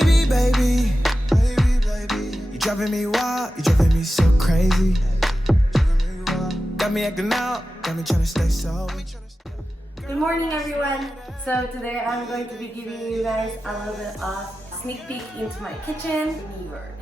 Baby, baby, baby, baby, you driving me wild, you driving me so crazy. Got me acting out, got me trying to stay sober. Good morning, everyone. So today I'm going to be giving you guys a little bit of sneak peek into my kitchen in New York.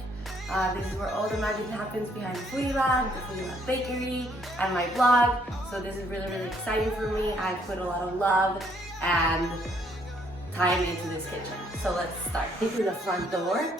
This is where all the magic happens behind the Foodie Lab, the Foodie Lab Bakery, and my blog. So this is really, really exciting for me. I put a lot of love and time into this kitchen. So let's start. This is the front door,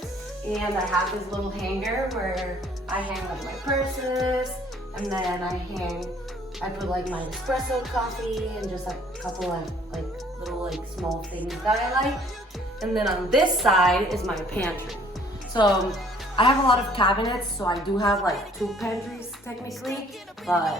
and I have this little hanger where I hang like my purses, and then I put like my espresso coffee and just like a couple of like little small things that I like. And then on this side is my pantry. So I have a lot of cabinets, so I do have like 2 pantries technically, but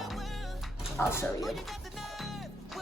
I'll show you.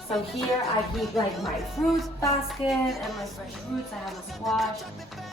So here I keep like my fruit basket and my fresh fruits. I have a squash.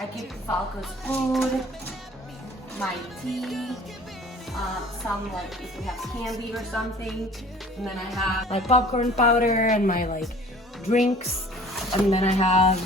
I keep Falco's food, my tea, some like if we have candy or something. And then I have my popcorn powder and my like drinks. And then I have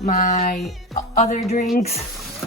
my other drinks.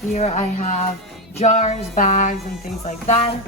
Here I have jars, bags, and things like that.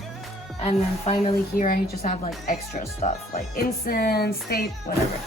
And then finally here I just have like extra stuff like incense, tape, whatever.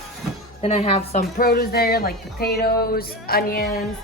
Then I have some produce there like potatoes, onions,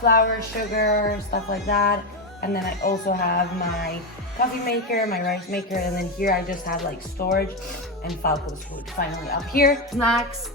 flour, sugar, stuff like that. And then I also have my coffee maker, my rice maker, and then here I just have like storage and Falco's food. Finally up here, snacks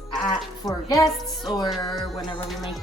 for guests or whenever we make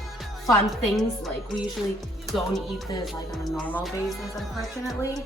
fun things. Like we usually don't eat this like on a normal basis, unfortunately,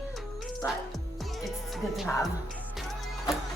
but it's good to have.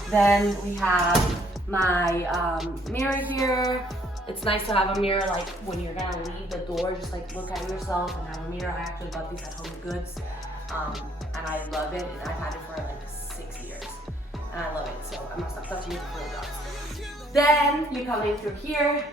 Then we have my mirror here. It's nice to have a mirror like when you're gonna leave the door, just like look at yourself and have a mirror. I actually got these at Home Goods and I love it. I've had it for like 6 years and I love it, so I'm gonna stop touching it before it drops. Then you come in through here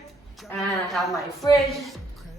and I have my fridge.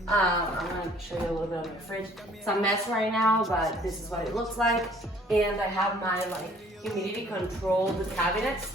I'm gonna show you a little bit of my fridge. It's a mess right now, but this is what it looks like. And I have my like humidity controlled cabinets.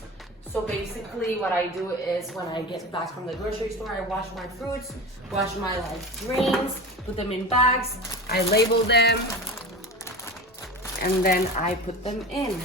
So basically what I do is when I get back from the grocery store, I wash my fruits, wash my like greens, put them in bags, I label them, and then I put them in.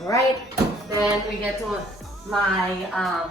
All right, then we get to my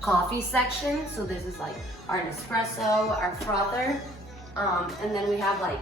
coffee section. So this is like our Nespresso, our frother. And then we have like,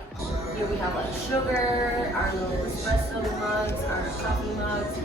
here we have like sugar, our little espresso mugs, our coffee mugs,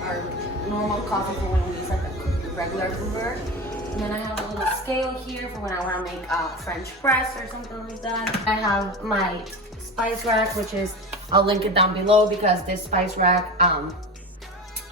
our normal coffee for when we use like a regular brewer. And then I have a little scale here for when I want to make a French press or something like that. I have my spice rack, which is, I'll link it down below because this spice rack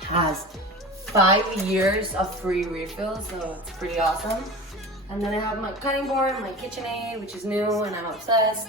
has 5 years of free refills, so it's pretty awesome. And then I have my cutting board, my KitchenAid, which is new and I'm obsessed.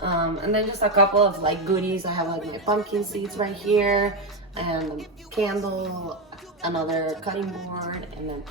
And then just a couple of like goodies. I have like my pumpkin seeds right here, and a candle, another cutting board, and then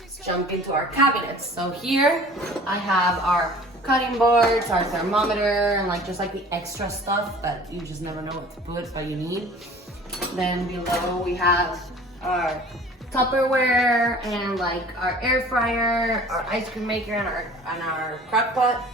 let's jump into our cabinets. So here I have our cutting boards, our thermometer, and like just like the extra stuff that you just never know what to put, but you need. Then below we have our Tupperware and like our air fryer, our ice cream maker, and our crock pot.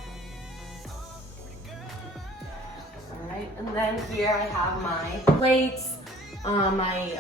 All right, and then here I have my plates, my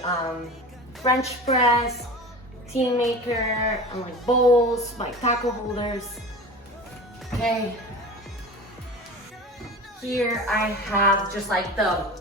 French press, tea maker, and like bowls, my taco holders. Okay. Here I have just like the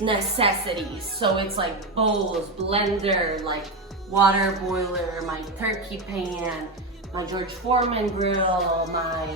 necessities. So it's like bowls, blender, like water boiler, my turkey pan, my George Foreman grill, my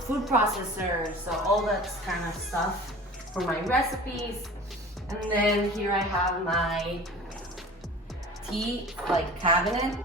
food processor, so all that kind of stuff for my recipes. And then here I have my tea like cabinet.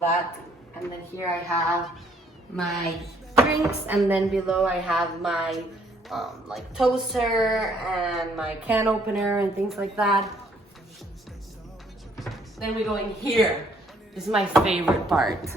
That, and then here I have my drinks, and then below I have my like toaster and my can opener and things like that. Then we go in here. This is my favorite part.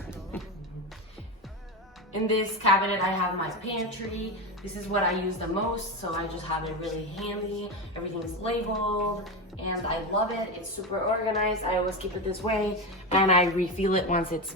In this cabinet, I have my pantry. This is what I use the most, so I just have it really handy. Everything's labeled, and I love it. It's super organized. I always keep it this way, and I refill it once it's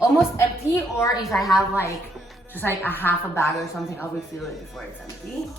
almost empty, or if I have like just like a half a bag or something, I'll refill it before it's empty.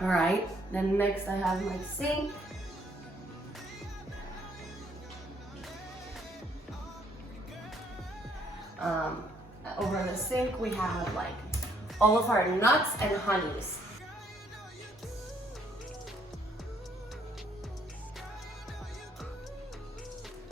All right, then next I have my sink. Over the sink, we have like all of our nuts and honeys.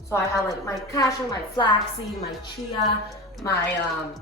So I have like my cashew, my flaxseed, my chia, my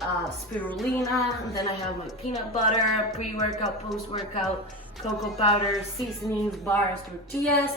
spirulina, and then I have my peanut butter, pre-workout, post-workout, cocoa powder, seasonings, bars, tortillas,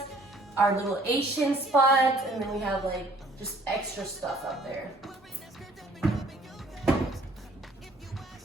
our little Asian spot, and then we have like just extra stuff up there.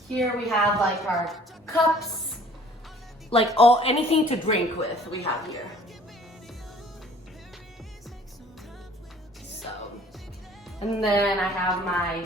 Here we have like our cups, like anything to drink with we have here. So, and then I have my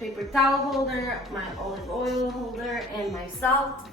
paper towel holder, my olive oil holder, and my salt.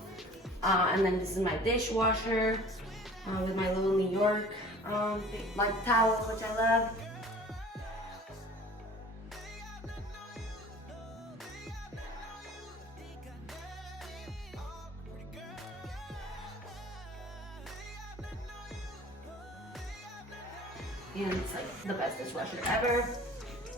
And then this is my dishwasher with my little New York like towel, which I love. And it's like the best dishwasher ever.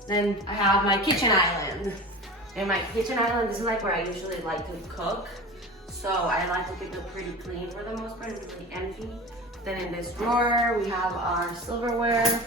Then I have my kitchen island. And my kitchen island, this is like where I usually like to cook. So I like to keep it pretty clean for the most part, and pretty empty. Then in this drawer, we have our silverware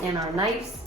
and our knives.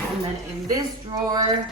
And then in this drawer,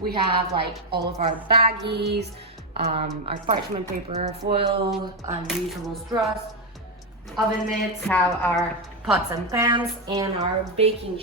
we have like all of our baggies, our parchment paper, foil, reusable straws, oven mitts, have our pots and pans, and our baking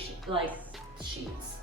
sheets.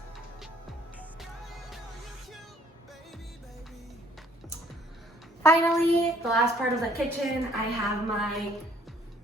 Finally, the last part of the kitchen, I have my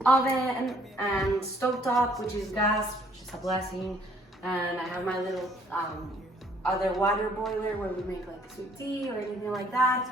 oven and stovetop, which is gas, which is a blessing. And I have my little other water boiler where we make like sweet tea or anything like that.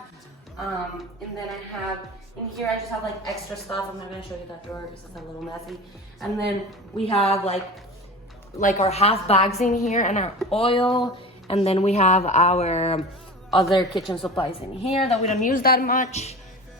And then I have, in here I just have like extra stuff. I'm not gonna show you that drawer because it's a little messy. And then we have like our half bags in here and our oil. And then we have our other kitchen supplies in here that we don't use that much.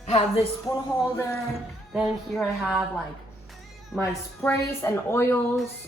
I have this spoon holder. Then here I have like my sprays and oils,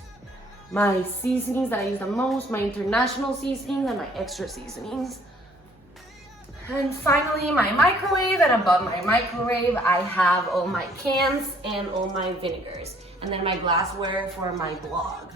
my seasonings that I use the most, my international seasonings and my extra seasonings. And finally, my microwave, and above my microwave, I have all my cans and all my vinegars. And then my glassware for my blog.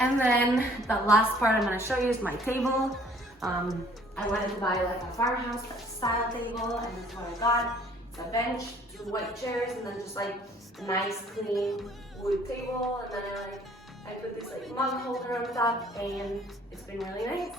And then the last part I'm gonna show you is my table. I wanted to buy like a farmhouse style table, and that's what I got. It's a bench, 2 white chairs, and then just like a nice clean wood table. And then I put this like mug holder on top, and it's been really nice.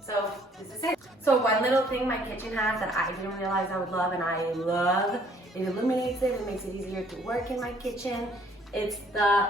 So this is it. So one little thing my kitchen has that I didn't realize I would love, and I love, it illuminates it, it makes it easier to work in my kitchen. It's the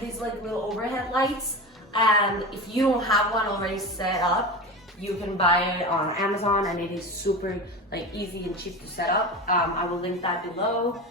these like little overhead lights, and if you don't have one already set up, you can buy it on Amazon, and it is super like easy and cheap to set up. I will link that below.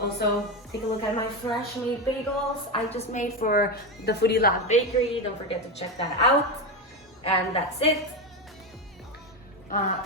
Also, take a look at my fresh made bagels I just made for the Foodie Lab Bakery. Don't forget to check that out. And that's it.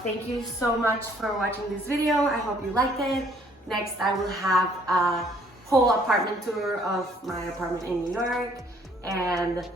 Thank you so much for watching this video. I hope you liked it. Next, I will have a whole apartment tour of my apartment in New York, and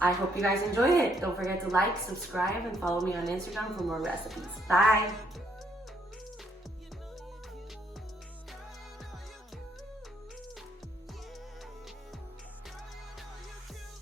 I hope you guys enjoyed it. Don't forget to like, subscribe, and follow me on Instagram for more recipes. Bye!